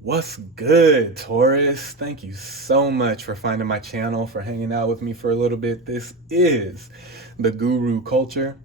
What's good, Taurus? Thank you so much for finding my channel, for hanging out with me for a little bit. This is the Guru Culture.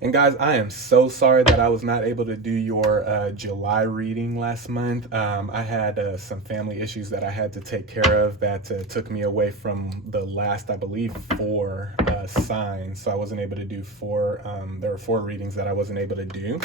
And guys, I am so sorry that I was not able to do your July reading last month. I had some family issues that I had to take care of that took me away from the last, I believe, four signs. So I wasn't able to do four. There were four readings that I wasn't able to do.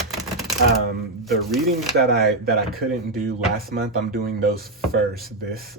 The readings that I couldn't do last month, I'm doing those first this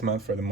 month for the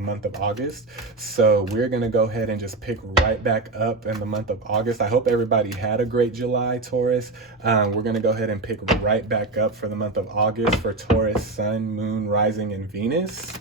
month of August. So we're gonna go ahead and just pick right back up in the month of August. I hope everybody had a great July, Taurus. We're gonna go ahead and pick right back up for the month of August for Taurus, Sun, Moon, Rising, and Venus.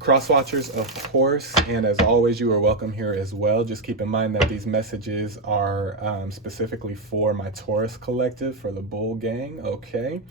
Cross watchers, of course, and as always, you are welcome here as well. Just keep in mind that these messages are specifically for my Taurus collective, for the Bull Gang, okay?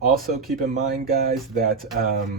Also, keep in mind, guys, that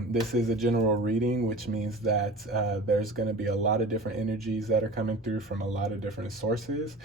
this is a general reading, which means that there's going to be a lot of different energies that are coming through from a lot of different sources.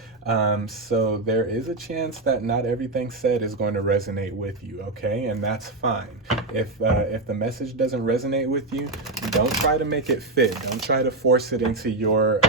So there is a chance that not everything said is going to resonate with you, okay? And that's fine. If the message doesn't resonate with you, don't try to make it fit. Don't try to force it into your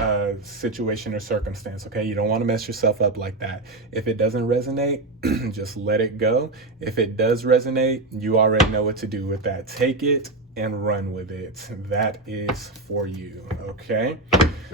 situation or circumstance, okay? You don't want to mess yourself up like that. If it doesn't resonate, just let it go. If it does resonate, you already know what to do with that. Take it and run with it. That is for you, okay?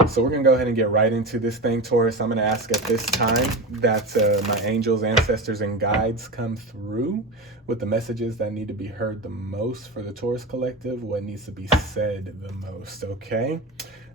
So we're gonna go ahead and get right into this thing, Taurus. I'm gonna ask at this time that my angels, ancestors, and guides come through with the messages that need to be heard the most for the Taurus collective, what needs to be said the most, okay?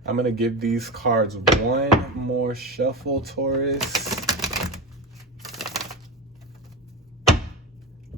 I'm gonna give these cards one more shuffle, Taurus.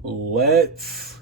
Let's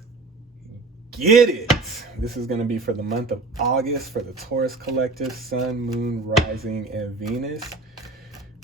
get it. This is going to be for the month of August for the Taurus collective, Sun, Moon, Rising, and Venus.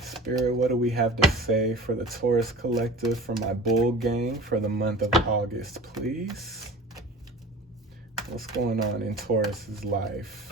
Spirit, what do we have to say for the Taurus collective, for my Bull Gang for the month of August, please? What's going on in Taurus's life?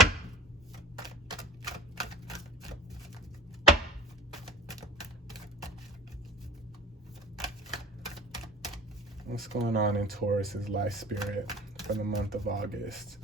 What's going on in Taurus's life, Spirit, for the month of August?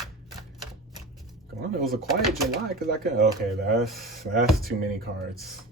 Come on, it was a quiet July because I could. Okay, that's too many cards.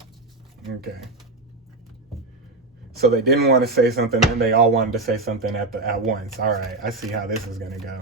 Okay. So they didn't want to say something, and they all wanted to say something at once. All right, I see how this is gonna go.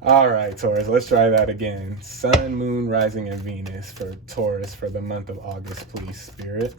All right, Taurus, let's try that again. Sun, Moon, Rising, and Venus for Taurus for the month of August, please, Spirit.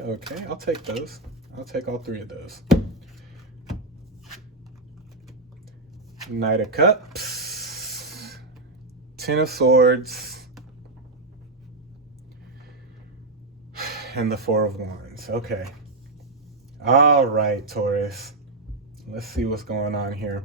Okay. I'll take those. I'll take all three of those. Knight of Cups, Ten of Swords, and the Four of Wands. Okay. All right, Taurus. Let's see what's going on here.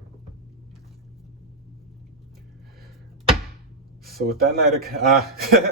So with that Knight of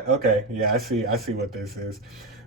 okay, yeah, I see what this is.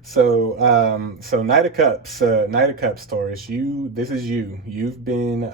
So so Knight of Cups, Taurus. This is you. You've been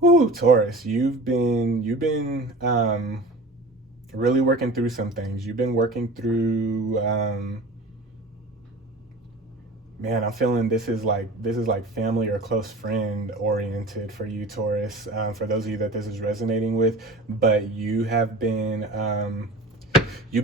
Taurus, you've been really working through some things. You've been working through man, I'm feeling this is like family or close friend oriented for you, Taurus. For those of you that this is resonating with, but you've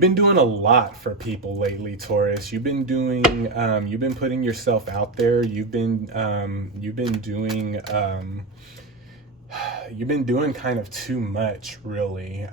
been doing a lot for people lately, Taurus. You've been putting yourself out there. You've been doing kind of too much, really,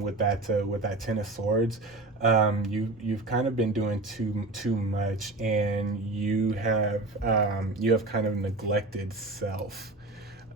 with that Ten of Swords. You've kind of been doing too much, and you have kind of neglected self.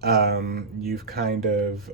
You've kind of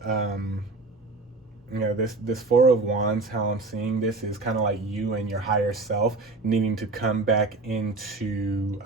this Four of Wands, how I'm seeing this is kind of like you and your higher self needing to come back into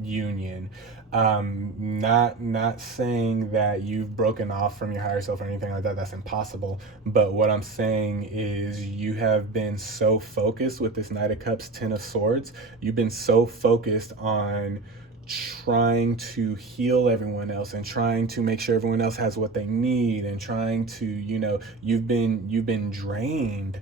union. Not saying that you've broken off from your higher self or anything like that. That's impossible. But what I'm saying is you have been so focused with this Knight of Cups, Ten of Swords. You've been so focused on trying to heal everyone else and trying to make sure everyone else has what they need and trying to, you've been drained.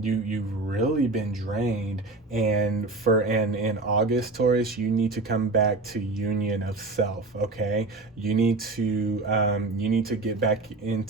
You've really been drained. And in August, Taurus, you need to come back to union of self. Okay, you need to get back in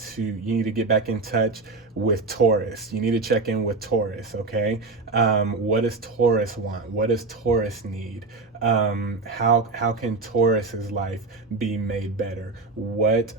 touch with Taurus. You need to check in with Taurus. Okay, what does Taurus want? What does Taurus need? How can Taurus's life be made better? What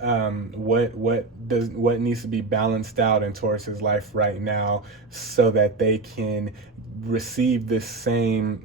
needs to be balanced out in Taurus's life right now so that they can receive this same,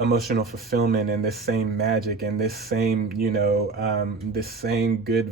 emotional fulfillment and this same magic and this same good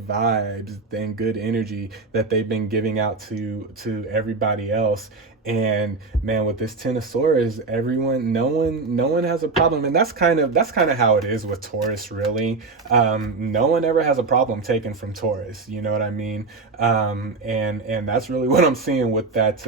vibes and good energy that they've been giving out to everybody else. And man, with this Ten of Swords, no one has a problem, and that's kind of how it is with Taurus, really. No one ever has a problem taken from Taurus. You know what I mean? And that's really what I'm seeing with that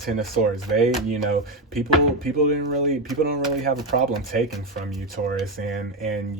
Ten of Swords. People don't really have a problem taking from you, Taurus, and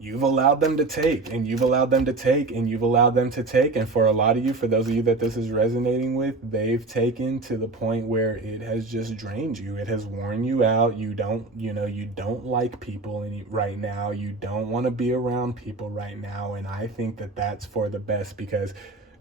you've allowed them to take, and you've allowed them to take, and you've allowed them to take. And for a lot of you, for those of you that this is resonating with, they've taken to the point where it has just drained you. It has worn you out. You don't like people right now. You don't want to be around people right now. And I think that that's for the best, because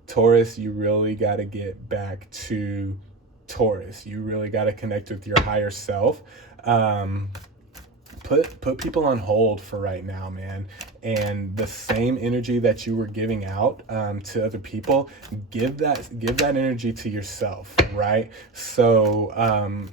Taurus, you really got to get back to Taurus. You really got to connect with your higher self. Put people on hold for right now, man. And the same energy that you were giving out to other people, give that energy to yourself, right? So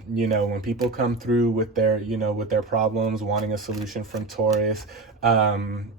when people come through with their problems, wanting a solution from Taurus, wanting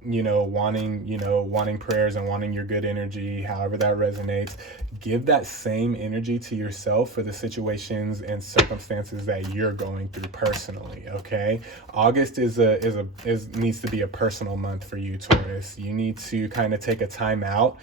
prayers and wanting your good energy, however that resonates, give that same energy to yourself for the situations and circumstances that you're going through personally. Okay, August needs to be a personal month for you, Taurus. You need to kind of take a time out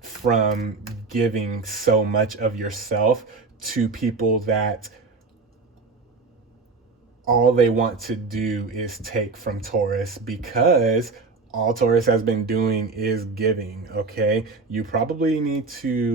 from giving so much of yourself to people that all they want to do is take from Taurus, because all Taurus has been doing is giving. Okay, you probably need to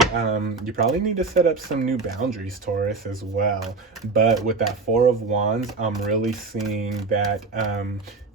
set up some new boundaries, Taurus, as well. But with that Four of Wands, I'm really seeing that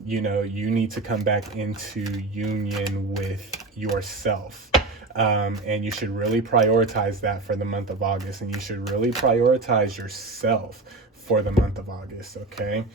you need to come back into union with yourself. And you should really prioritize that for the month of August, and you should really prioritize yourself for the month of August. Okay,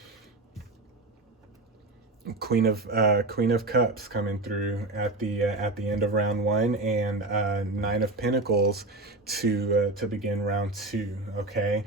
Queen of Cups coming through at the end of round one, and Nine of Pentacles to begin round two. Okay,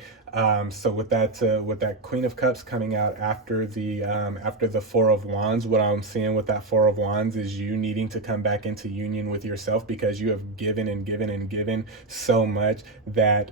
so with that Queen of Cups coming out after the Four of Wands, what I'm seeing with that Four of Wands is you needing to come back into union with yourself, because you have given and given and given so much that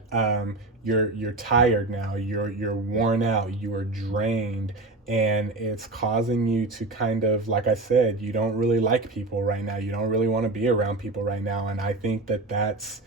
you're tired now, you're worn out, you are drained, and it's causing you to kind of, like I said, you don't really like people right now. You don't really want to be around people right now. And I think that's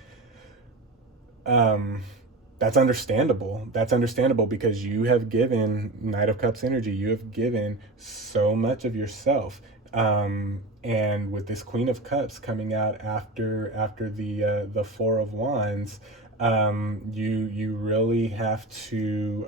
understandable. That's understandable, because you have given Knight of Cups energy. You have given so much of yourself. And with this Queen of Cups coming out after the Four of Wands, you really have to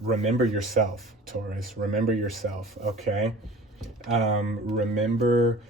remember yourself, Taurus. Remember yourself. Okay, remember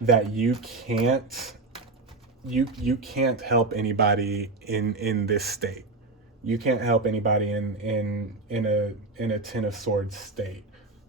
that you can't help anybody in this state. You can't help anybody in a Ten of Swords state.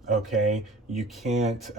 Okay, you can't.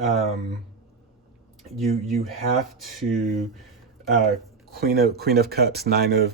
You have to. Queen of Cups, Nine of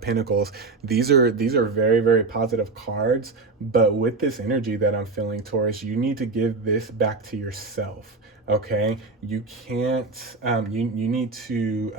Pentacles. These are very, very positive cards. But with this energy that I'm feeling, Taurus, you need to give this back to yourself. Okay, you can't. You need to.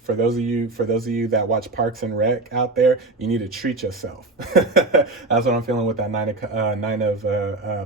For those of you that watch Parks and Rec out there, you need to treat yourself. That's what I'm feeling with that Nine of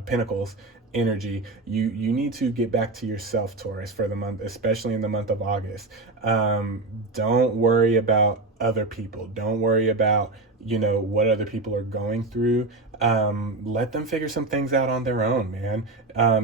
Pentacles energy. You need to get back to yourself, Taurus, for the month, especially in the month of August. Don't worry about other people. Don't worry about what other people are going through. Let them figure some things out on their own, man.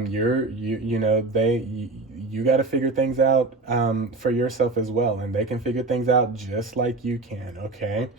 You got to figure things out for yourself as well, and they can figure things out just like you can. Okay.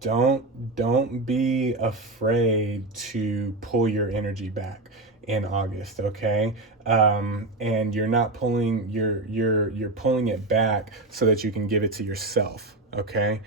Don't be afraid to pull your energy back in August. Okay. And you're not pulling you're pulling it back so that you can give it to yourself. Okay.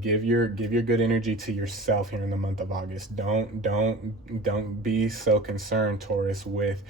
Give your good energy to yourself here in the month of August. Don't be so concerned, Taurus, with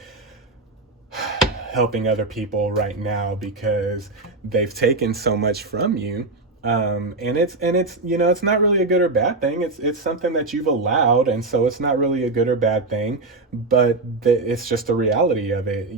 helping other people right now, because they've taken so much from you. And it's it's not really a good or bad thing. It's something that you've allowed, and so it's not really a good or bad thing, but it's just the reality of it.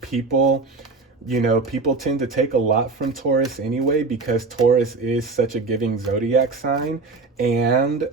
People tend to take a lot from Taurus anyway, because Taurus is such a giving zodiac sign. And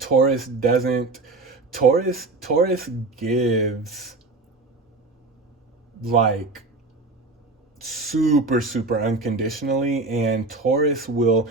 Taurus doesn't Taurus gives like super unconditionally, and Taurus will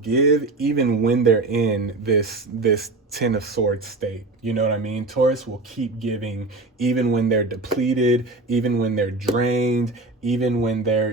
give even when they're in this Ten of Swords state. You know what I mean? Taurus will keep giving even when they're depleted, even when they're drained, even when they're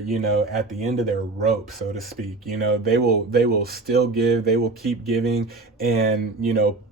at the end of their rope, so to speak. They will still give. They will keep giving. And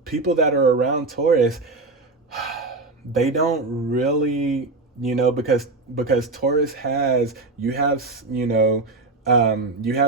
people that are around Taurus, they don't really, because Taurus you have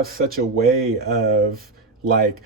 such a way of like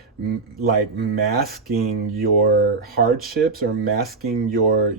masking your hardships, or masking your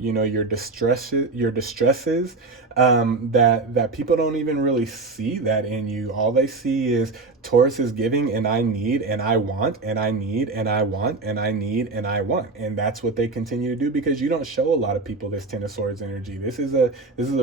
distresses, that people don't even really see that in you. All they see is Taurus is giving, and I need, and I want, and I need, and I want, and I need, and I want. And that's what they continue to do, because you don't show a lot of people this Ten of Swords energy. This is a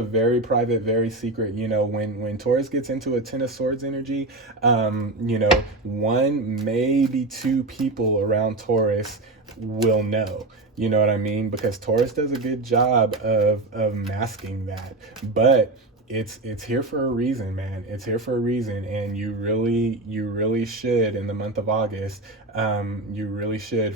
very private, very secret. When Taurus gets into a Ten of Swords energy, one, maybe two people around Taurus will know. You know what I mean? Because Taurus does a good job of masking that. But it's here for a reason, man. It's here for a reason. And you really should, in the month of August, you really should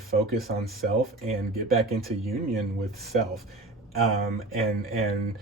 focus on self and get back into union with self. And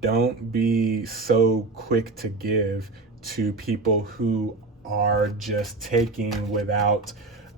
don't be so quick to give to people who are just taking without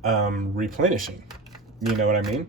replenishing. You know what I mean?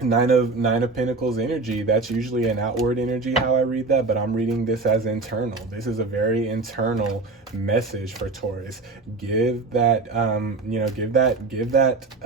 Nine of Pentacles energy, that's usually an outward energy, how I read that, but I'm reading this as internal. This is a very internal message for Taurus. Give that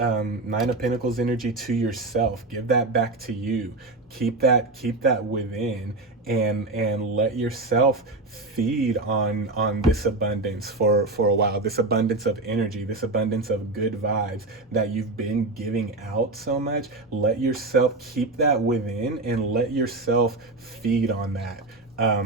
Nine of Pentacles energy to yourself. Give that back to you. Keep that within, and let yourself feed on this abundance for a while, this abundance of energy, this abundance of good vibes that you've been giving out so much. Let yourself keep that within, and let yourself feed on that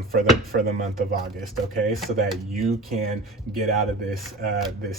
for the month of August, okay? So that you can get out of this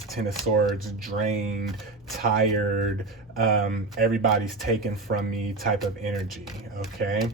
Ten of Swords drained, tired, everybody's taken from me type of energy, okay?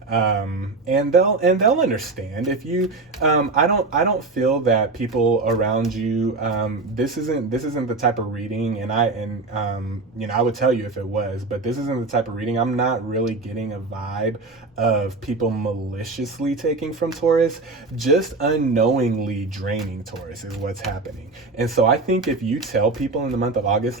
And they'll understand if you. I don't feel that people around you. This isn't the type of reading, and I would tell you if it was, but this isn't the type of reading. I'm not really getting a vibe of people maliciously taking from Taurus. Just unknowingly draining Taurus is what's happening. And so I think if you tell people in the month of August,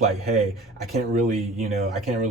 like, hey, I can't really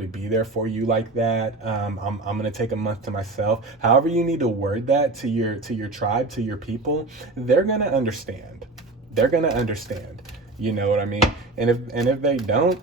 be there for you like that. I'm gonna take a month to myself. However you need to word that to your tribe, to your people, they're gonna understand. They're gonna understand. You know what I mean? And if they don't,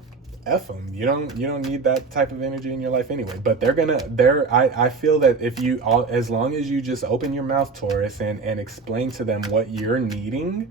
F them. You don't need that type of energy in your life anyway. But I feel that as long as you just open your mouth, Taurus, and explain to them what you're needing,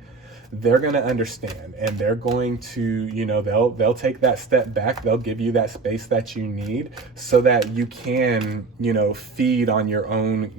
they're going to understand, and they're going to, they'll take that step back. They'll give you that space that you need, so that you can, feed on your own,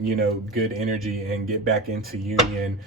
good energy, and get back into union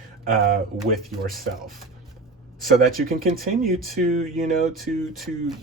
with yourself, so that you can continue to, to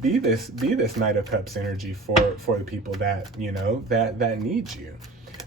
be this Knight of Cups energy for the people that, that needs you.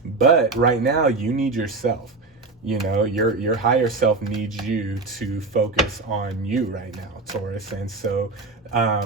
But right now you need yourself. your higher self needs you to focus on you right now, Taurus. And so I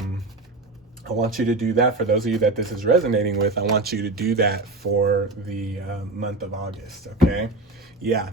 want you to do that. For those of you that this is resonating with, I want you to do that for the month of August. Okay. Yeah.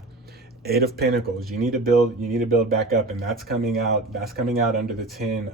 Eight of Pentacles. You need to build back up, and that's coming out under the Ten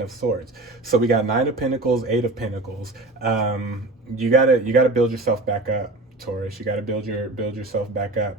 of Swords. So we got Nine of Pentacles, Eight of Pentacles. You gotta build yourself back up, Taurus. You gotta build yourself back up.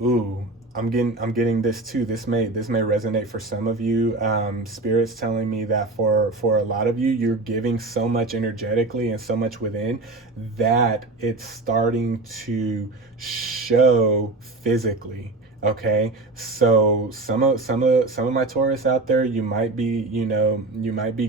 Ooh, I'm getting this too. This may resonate for some of you. Spirit's telling me that for a lot of you, you're giving so much energetically and so much within that it's starting to show physically. Okay, so some of my Taurus out there, you might be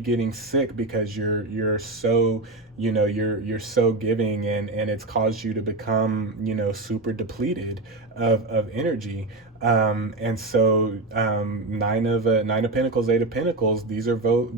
getting sick because you're so you're so giving, and it's caused you to become super depleted of energy. And so nine of Pentacles, Eight of Pentacles, these are both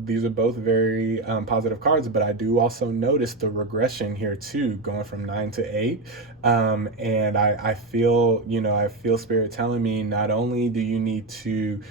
very positive cards, but I do also notice the regression here too, going from 9 to 8. And I feel Spirit telling me, not only do you need to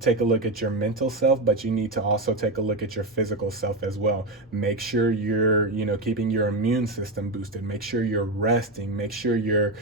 take a look at your mental self, but you need to also take a look at your physical self as well. Make sure you're keeping your immune system boosted. Make sure you're resting. Make sure you're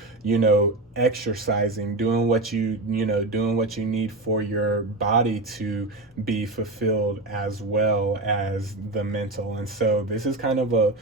exercising, doing what you need for your body to be fulfilled, as well as the mental. And so this is kind of an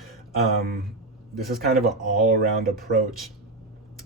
all-around approach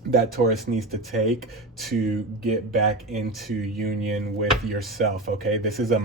that Taurus needs to take to get back into union with yourself. Okay, this is a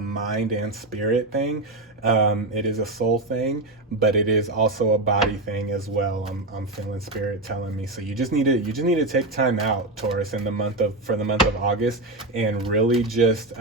mind and spirit thing. It is a soul thing, but it is also a body thing as well. I'm feeling Spirit telling me. So you just need to take time out, Taurus, for the month of August, and really just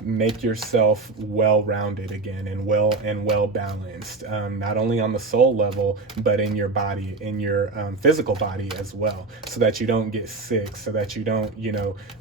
make yourself well-rounded again, and well balanced, not only on the soul level, but in your body, in your physical body as well, so that you don't get sick, so that you don't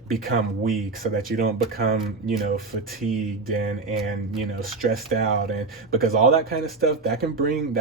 become weak, so that you don't become fatigued and stressed out, and because all that kind of stuff that can bring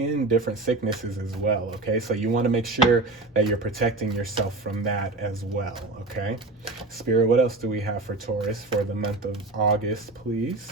in different sicknesses as well. Okay, so you want to make sure that you're protecting yourself from that as well. Okay, Spirit, what else do we have for Taurus for the month of August, please?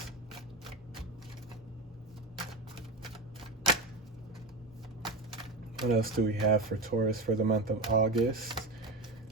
What else do we have for Taurus for the month of August?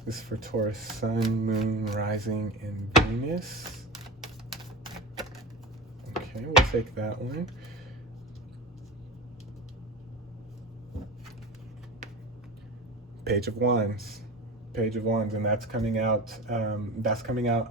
This is for Taurus, Sun, Moon, Rising, and Venus. Okay, we'll take that one. Page of Wands. Page of Wands, and that's coming out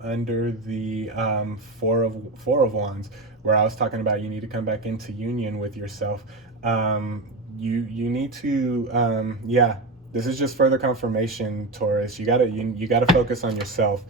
under the Four of Wands, where I was talking about you need to come back into union with yourself. You need to this is just further confirmation, Taurus. You gotta focus on yourself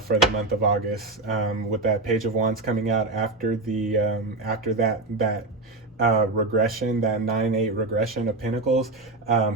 for the month of August, with that Page of Wands coming out after the after that regression, that 9-8 regression of Pentacles.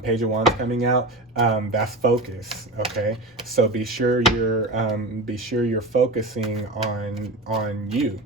Page of Wands coming out, that's focus. Okay, so be sure you're focusing on you.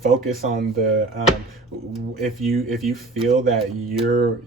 Focus on the if you feel that your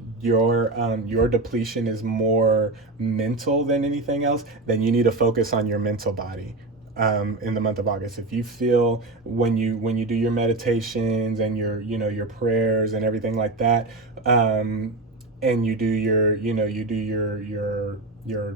depletion is more mental than anything else, then you need to focus on your mental body in the month of August. If you feel when you do your meditations and your prayers and everything like that, and you do your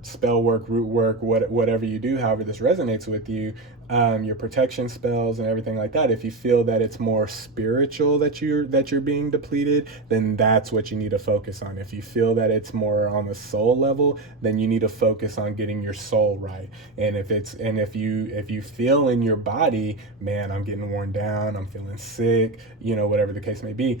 spell work, root work, whatever you do, however this resonates with you, your protection spells and everything like that, if you feel that it's more spiritual that you're being depleted, then that's what you need to focus on. If you feel that it's more on the soul level, then you need to focus on getting your soul right. And if you feel in your body, man, I'm getting worn down, I'm feeling sick, whatever the case may be,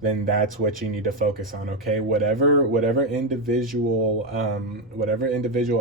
then that's what you need to focus on. Okay, whatever individual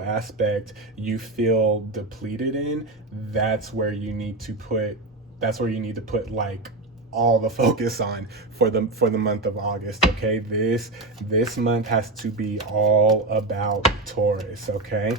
aspect you feel depleted in, that's where you need to put like all the focus on for the month of August. Okay, this month has to be all about Taurus. Okay,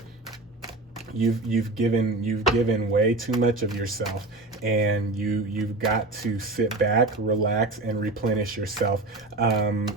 you've given way too much of yourself, and you've got to sit back, relax, and replenish yourself,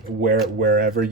wherever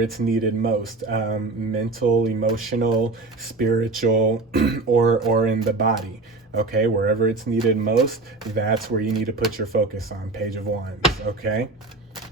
it's needed most, mental, emotional, spiritual, or in the body. Okay, wherever it's needed most, that's where you need to put your focus on. Page of Wands. Okay,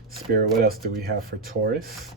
Spirit, what else do we have for Taurus?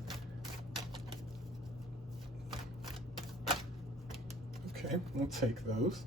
Okay, we'll take those.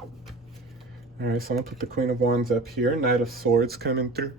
All right, so I'm gonna put the Queen of Wands up here. Knight of Swords coming through.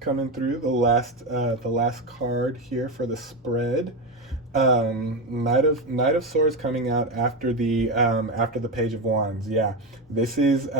The last card here for the spread. Knight of Swords coming out after the Page of Wands. Yeah, this is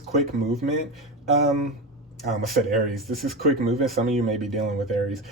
quick movement. I said Aries. This is quick movement. Some of you may be dealing with Aries.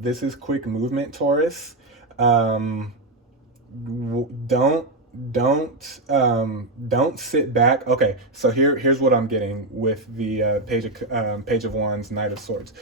This is quick movement, Taurus. Don't don't sit back. Okay, so here's what I'm getting with the Page of Wands, Knight of Swords.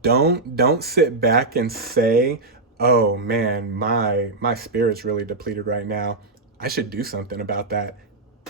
Don't sit back and say, oh man, my spirit's really depleted right now, I should do something about that,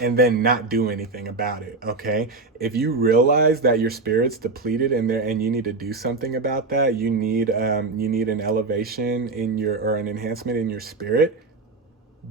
and then not do anything about it. Okay, if you realize that your spirit's depleted and you need to do something about that, you need an elevation in your, or an enhancement in your spirit,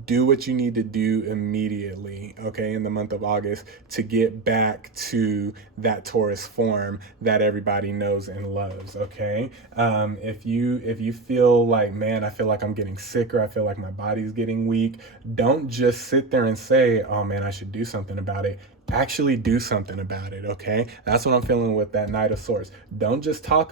do what you need to do immediately, okay, in the month of August, to get back to that Taurus form that everybody knows and loves. Okay, if you feel like, man, I feel like I'm getting sicker, I feel like my body's getting weak, don't just sit there and say, oh man, I should do something about it. Actually do something about it. Okay, that's what I'm feeling with that Knight of Swords. Don't just talk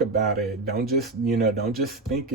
about it. Don't just think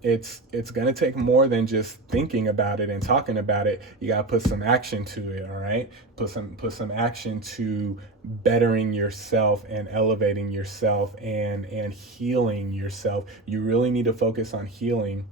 it's gonna take more than just thinking about it and talking about it. You gotta put some action to it. All right, put some action to bettering yourself and elevating yourself and healing yourself. You really need to focus on healing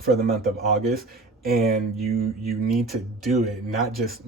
for the month of August, and you need to do it, not just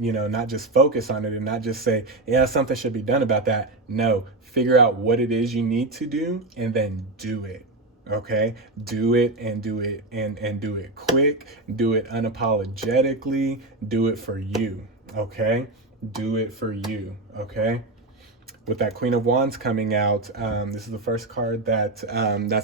focus on it and not just say, yeah, something should be done about that. No, figure out what it is you need to do and then do it. Okay, do it and do it and do it quick, do it unapologetically, do it for you. Okay, do it for you. Okay, with that Queen of Wands coming out, this is the first card that's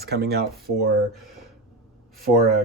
coming out for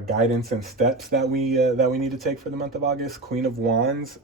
guidance and steps that we need to take for the month of August. Queen of Wands.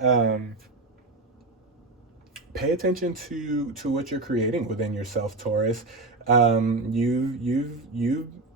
Pay attention to what you're creating within yourself, Taurus.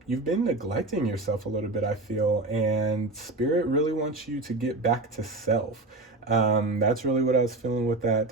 You've been neglecting yourself a little bit, I feel, and Spirit really wants you to get back to self. That's really what I was feeling with that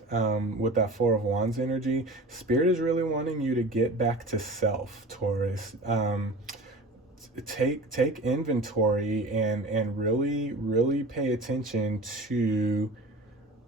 Four of Wands energy. Spirit is really wanting you to get back to self, Taurus. Take inventory and really pay attention to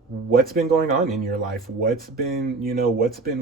what's been going on in your life, what's been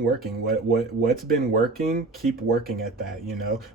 working, what's been working, keep working at that.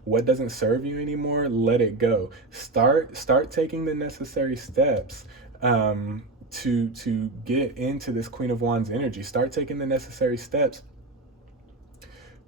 What doesn't serve you anymore, let it go. Start taking the necessary steps to get into this Queen of Wands energy. Start taking the necessary steps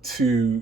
to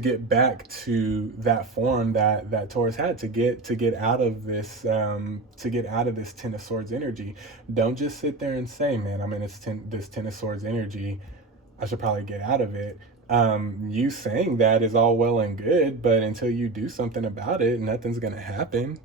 get back to that form that Taurus had, to get out of this Ten of Swords energy. Don't just sit there and say, man, I'm in this Ten of Swords energy, I should probably get out of it. You saying that is all well and good, but until you do something about it, nothing's gonna happen.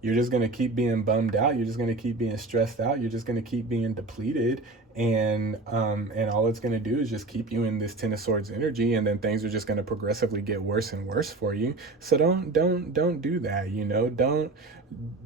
You're just going to keep being bummed out. You're just going to keep being stressed out. You're just going to keep being depleted. And all it's going to do is just keep you in this Ten of Swords energy. And then things are just going to progressively get worse and worse for you. So don't do that.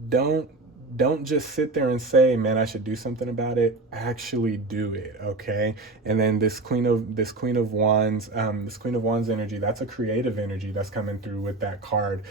Don't just sit there and say, man, I should do something about it. Actually do it. Okay. And then this Queen of Wands energy, that's a creative energy that's coming through with that card.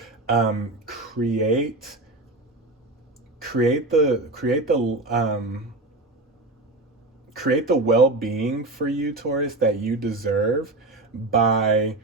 Create the well-being for you, Taurus, that you deserve by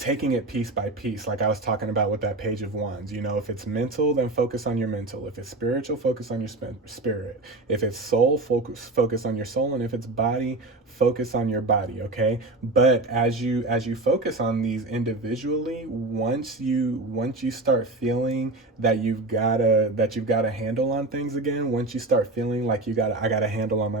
taking it piece by piece, like I was talking about with that page of wands. If it's mental, then focus on your mental. If it's spiritual, focus on your spirit. If it's soul, focus on your soul. And if it's body, focus on your body. Okay. But as you focus on these individually, once you start feeling that you've got a handle on things again, once you start feeling like I got a handle on my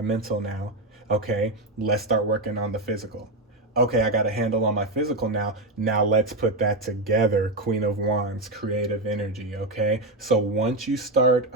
mental now, okay, let's start working on the physical. Okay, I got a handle on my physical now. Now let's put that together. Queen of Wands, creative energy. Okay, so once you start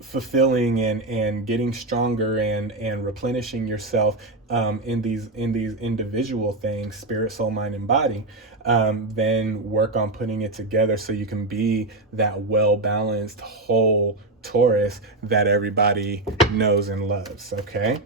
fulfilling and getting stronger and replenishing yourself in these individual things, spirit, soul, mind, and body, then work on putting it together so you can be that well balanced whole Taurus that everybody knows and loves. Okay.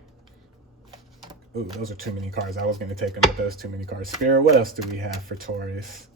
Ooh, those are too many cards. I was going to take them, but those too many cards. Spirit, what else do we have for Taurus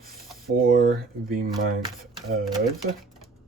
for the month of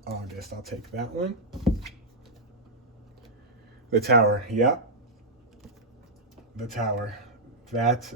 August? I'll take that one. The Tower. Yep. The Tower. That's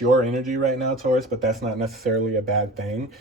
your energy right now, Taurus, but that's not necessarily a bad thing.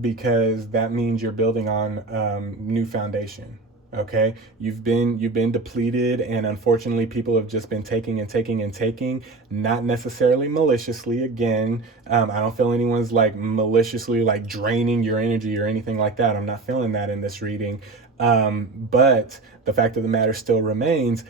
Because that means you're building on new foundation. Okay, you've been depleted, and unfortunately people have just been taking and taking and taking, not necessarily maliciously. Again, I don't feel anyone's like maliciously like draining your energy or anything like that. I'm not feeling that in this reading, but the fact of the matter still remains.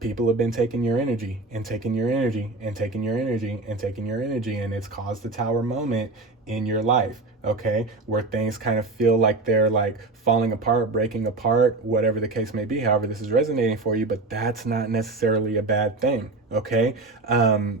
People have been taking your energy and taking your energy and taking your energy and taking your energy, and it's caused the Tower moment in your life, okay, where things kind of feel like they're like falling apart, breaking apart, whatever the case may be, however this is resonating for you. But that's not necessarily a bad thing. Okay,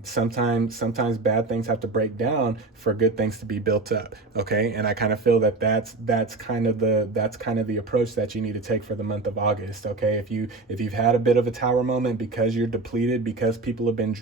sometimes bad things have to break down for good things to be built up. Okay, and I kind of feel that that's kind of the approach that you need to take for the month of August. Okay, if you've had a bit of a Tower moment because you're depleted, because people have been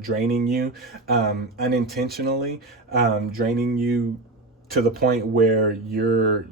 draining you unintentionally, draining you to the point where you've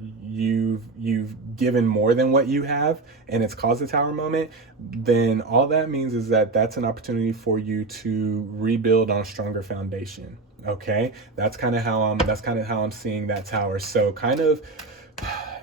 given more than what you have, and it's caused a Tower moment, then all that means is that that's an opportunity for you to rebuild on a stronger foundation. Okay, that's kind of how I'm seeing that Tower. So kind of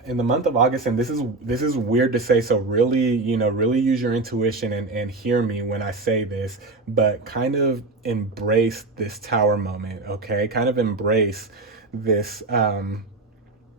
in the month of August, and this is weird to say, so really, really use your intuition and hear me when I say this, but kind of embrace this Tower moment. Okay, kind of embrace this.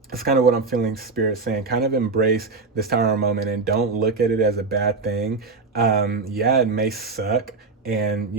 That's kind of what I'm feeling Spirit saying. Kind of embrace this Tower moment and don't look at it as a bad thing. Yeah, it may suck, and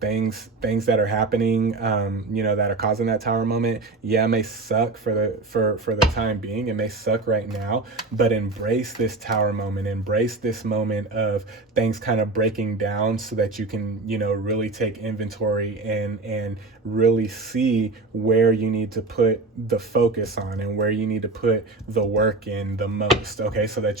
things that are happening, that are causing that Tower moment, yeah, it may suck for the time being. It may suck right now, but embrace this Tower moment. Embrace this moment of things kind of breaking down so that you can really take inventory and really see where you need to put the focus on and where you need to put the work in the most. Okay, so that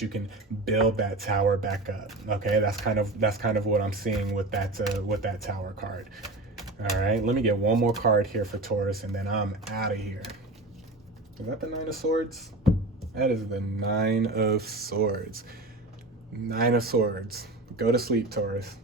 you can build that Tower back up. Okay, that's kind of what I'm seeing with that Tower card. All right, let me get one more card here for Taurus, and then I'm out of here. Is that the Nine of Swords? That is the Nine of Swords. Nine of Swords. Go to sleep, Taurus.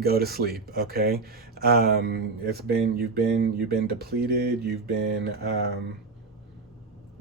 Go to sleep. Okay. You've been depleted. You've been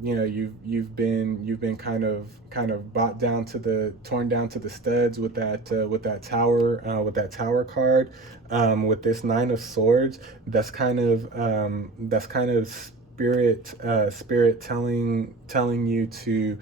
you've been kind of torn down to the studs with that Tower card, with this Nine of Swords. That's kind of spirit telling you to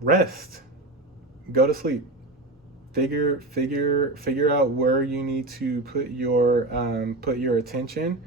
rest, go to sleep, figure out where you need to put your attention,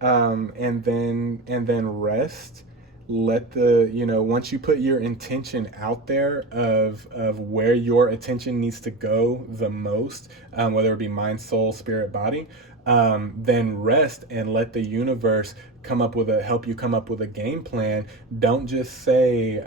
and then rest. Let once you put your intention out there of where your attention needs to go the most, whether it be mind, soul, spirit, body, then rest and let the universe help you come up with a game plan. Don't just say,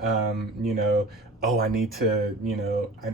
oh, I need to,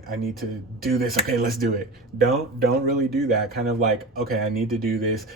I need to do this. Okay, let's do it. Don't really do that. Kind of like, okay, I need to do this.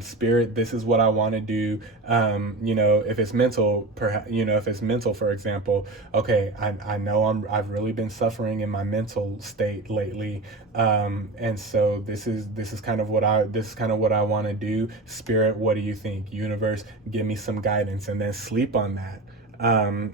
Spirit, this is what I want to do. If it's mental, perhaps, if it's mental, for example, okay, I know I've really been suffering in my mental state lately. And so this is kind of what I want to do. Spirit, what do you think? Universe, give me some guidance, and then sleep on that. And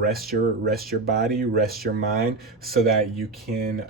rest your body, rest your mind, so that you can,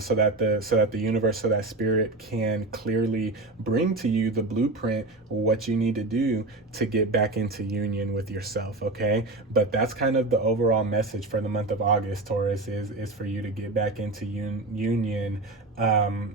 so that the universe, so that spirit can clearly bring to you the blueprint, what you need to do to get back into union with yourself. Okay, but that's kind of the overall message for the month of August, Taurus, is for you to get back into union,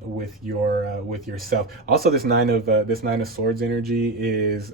with yourself. Also, this Nine of Swords energy is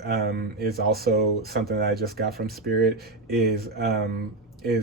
also something that I just got from Spirit. Is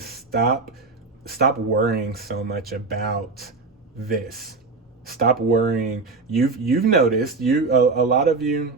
stop worrying so much about this. Stop worrying. You've noticed, a lot of you,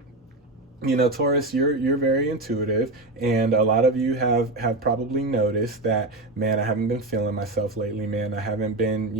Taurus, you're very intuitive, and a lot of you have probably noticed that, man, I haven't been feeling myself lately, man. I haven't been,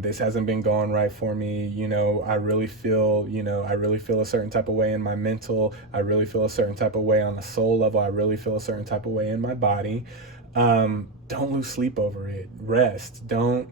this hasn't been going right for me. I really feel a certain type of way in my mental. I really feel a certain type of way on the soul level. I really feel a certain type of way in my body. Don't lose sleep over it. Rest. Don't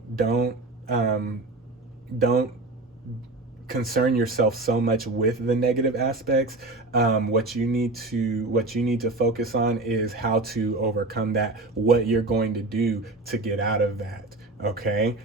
concern yourself so much with the negative aspects. What you need to focus on is how to overcome that, what you're going to do to get out of that. Okay.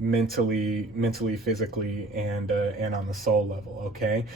Mentally, physically, and on the soul level. Okay.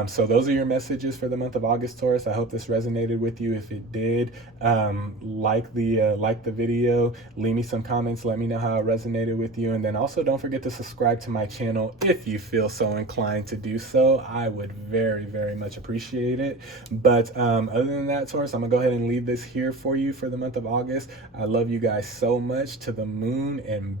So those are your messages for the month of August, Taurus. I hope this resonated with you. If it did, like the video, leave me some comments, let me know how it resonated with you, and then also don't forget to subscribe to my channel if you feel so inclined to do so. I would very, very much appreciate it. But other than that, Taurus, I'm gonna go ahead and leave this here for you for the month of August. I love you guys so much, to the moon and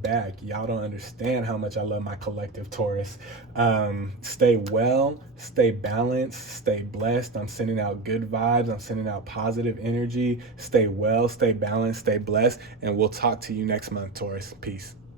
back. Y'all don't understand how much I love my collective, Taurus. Stay well, stay balanced, stay blessed. I'm sending out good vibes. I'm sending out positive energy. Stay well, stay balanced, stay blessed, and we'll talk to you next month, Taurus. Peace.